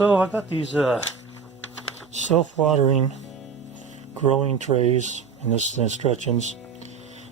So I got these self-watering growing trays, and this is the instructions.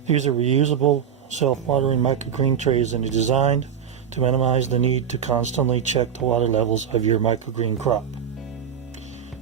These are reusable self-watering microgreen trays, and they're designed to minimize the need to constantly check the water levels of your microgreen crop.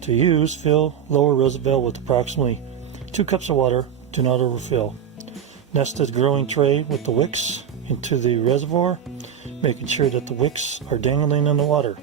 To use, fill lower reservoir with approximately 2 cups of water. Do not overfill. Nest the growing tray with the wicks into the reservoir, making sure that the wicks are dangling in the water.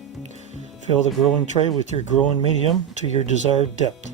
Fill the growing tray with your growing medium to your desired depth.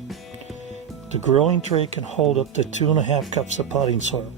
The growing tray can hold up to 2.5 cups of potting soil.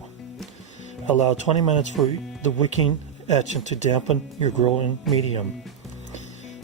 Allow 20 minutes for the wicking action to dampen your growing medium.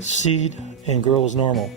Seed and grow as normal.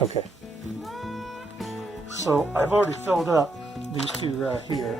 Okay. So I've already filled up these two right here.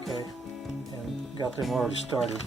Okay. And got them already started.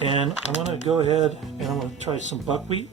And I'm going to go ahead and I'm going to try some buckwheat.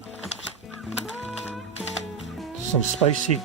Some spicy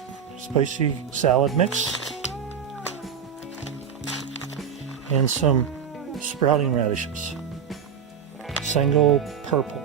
salad mix. And some sprouting radishes. Single purple.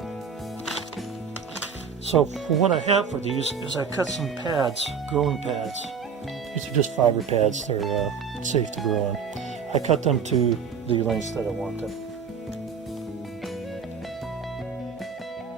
So for what I have for these is I cut some pads, growing pads. These are just fiber pads. They're safe to grow in. I cut them to the lengths that I want them.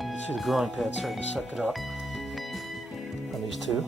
You see the growing pads starting to suck it up on these two.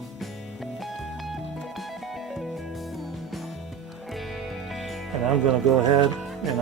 And I'm going to go ahead and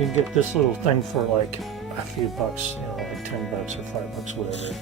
you can get this little thing for like a few bucks, you know, like $10 or $5, whatever.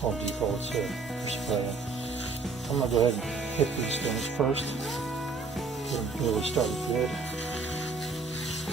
Home Depot, it's for spraying. I'm going to go ahead and hit these things first. Get them really started good.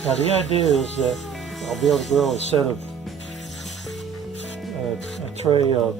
Now the idea is that I'll be able to grow a set of a tray of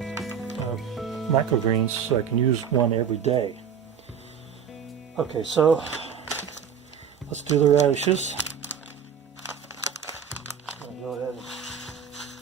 microgreens, so I can use one every day. Okay, so let's do the radishes. I'm going to go ahead and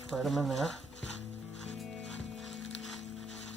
spread them in there.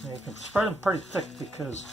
And you can spread them pretty thick because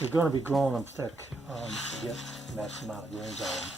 you're going to be growing them thick to get the max amount of greens out of them.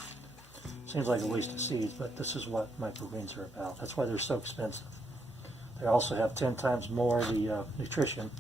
Seems like a waste of seeds, but this is what microgreens are about. That's why they're so expensive. They also have 10 times more the nutrition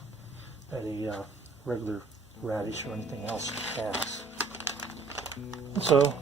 that a regular radish or anything else has. So,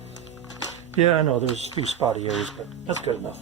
yeah, I know there's a few spotty areas, but that's good enough.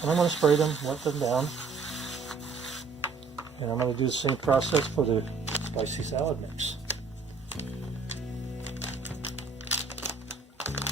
And I'm going to spray them, wet them down. And I'm going to do the same process for the spicy salad mix.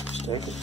Just take it.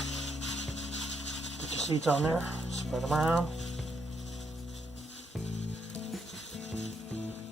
Put your seeds on there, spread them around.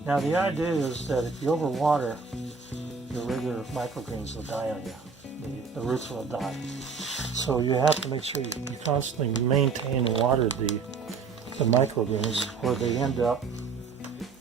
Now the idea is that if you overwater, your regular microgreens will die on you. The roots will die. So you have to make sure you constantly maintain and water the microgreens, or they end up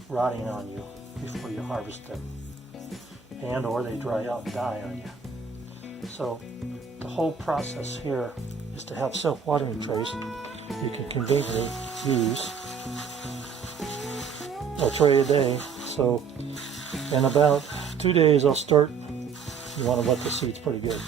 rotting on you before you harvest them, and or they dry out and die on you. So the whole process here is to have self-watering trays. You can conveniently use a tray a day. So in about 2 days I'll start. You want to wet the seeds pretty good.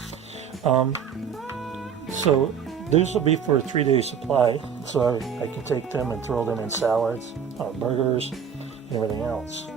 So these will be for a 3-day supply, so I can take them and throw them in salads, burgers, and everything else.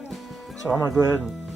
So I'm going to go ahead and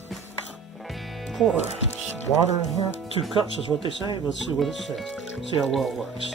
pour some water in here. 2 cups is what they say. Let's see what it says. See how well it works.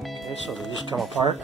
Okay, so they just come apart.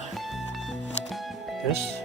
This.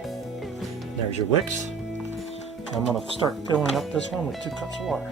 There's your wicks. I'm going to start filling up this one with 2 cups of water.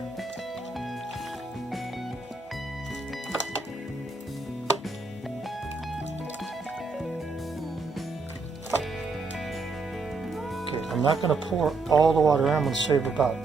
Okay, I'm not going to pour all the water in. I'm going to save about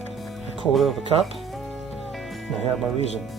1/4 of a cup. And I have my reason.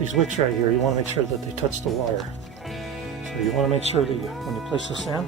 These wicks right here, you want to make sure that they touch the water. So you want to make sure that when you place this in,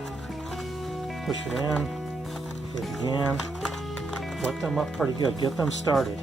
push it in, hit it again, wet them up pretty good, get them started.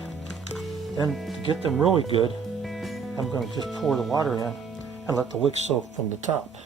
Then to get them really good, I'm going to just pour the water in and let the wicks soak from the top.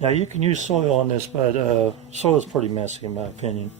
Now you can use soil on this, but soil is pretty messy in my opinion.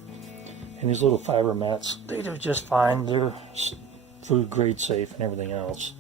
And these little fiber mats, they do just fine. They're food grade safe and everything else.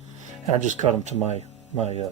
And I just cut them to my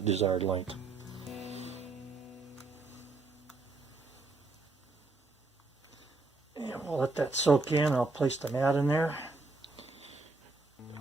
desired length. we'll let that soak in. I'll place the mat in there.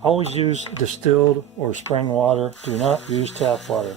Always use distilled or spring water. Do not use tap water.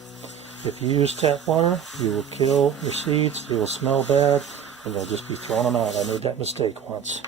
If you use tap water, you will kill your seeds. They will smell bad, and they'll just be throwing them out. I made that mistake once.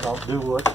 Don't do it.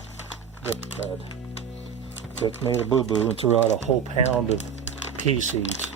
That made a boo-boo and threw out a whole pound of pea seeds,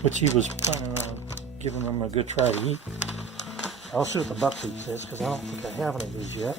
which he was planning on giving them a good try to eat. I'll see what the buckwheat says, because I don't think I have any of these yet.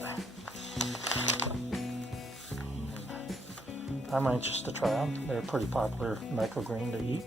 I'm anxious to try them. They're a pretty popular microgreen to eat.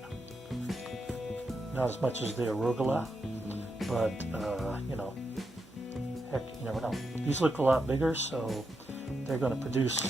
Not as much as the arugula, but you know, heck, you never know. These look a lot bigger, so they're going to produce.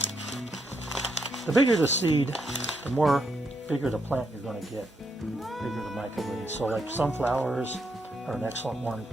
The bigger the seed, the more bigger the plant you're going to get. Bigger the microgreens. So like sunflowers are an excellent one.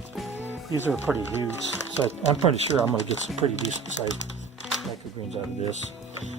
These are pretty huge, so I'm pretty sure I'm going to get some pretty decent sized microgreens out of this.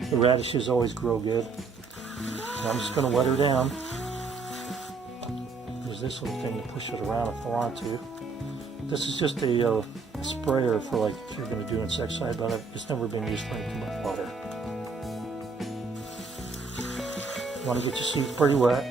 The radishes always grow good. And I'm just going to wet her down. Use this little thing to push it around if I want to. This is just a sprayer for like if you're going to do insecticide, but it's never been used for anything but water. You want to get your seeds pretty wet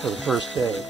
for the first day.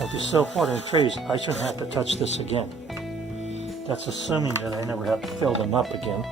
With the self-watering trays, I shouldn't have to touch this again. That's assuming that I never have to fill them up again.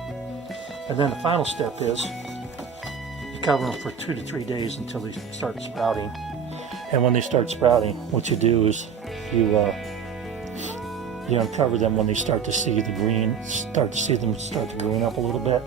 And then the final step is you cover them for 2 to 3 days until they start sprouting. And when they start sprouting, what you do is you uncover them when they start to see the green, start to green up a little bit.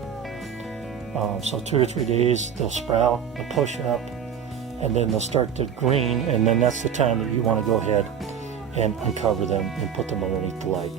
So 2 or 3 days they'll sprout, they'll push up, and then they'll start to green, and then that's the time that you want to go ahead and uncover them and put them underneath the light.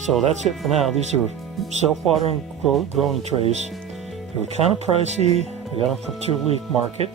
So that's it for now. These are self-watering growing trays. They were kind of pricey. I got them from Two Leaf Market,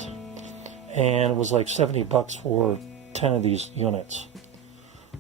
and it was like $70 for 10 of these units.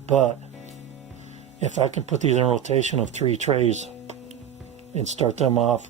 But if I can put these in a rotation of 3 trays and start them off,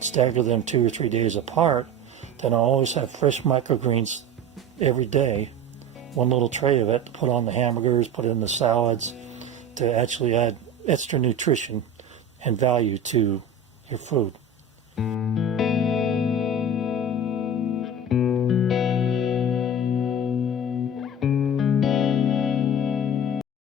stagger them 2 or 3 days apart, then I'll always have fresh microgreens every day, one little tray of it to put on the hamburgers, put in the salads, to actually add extra nutrition and value to your food.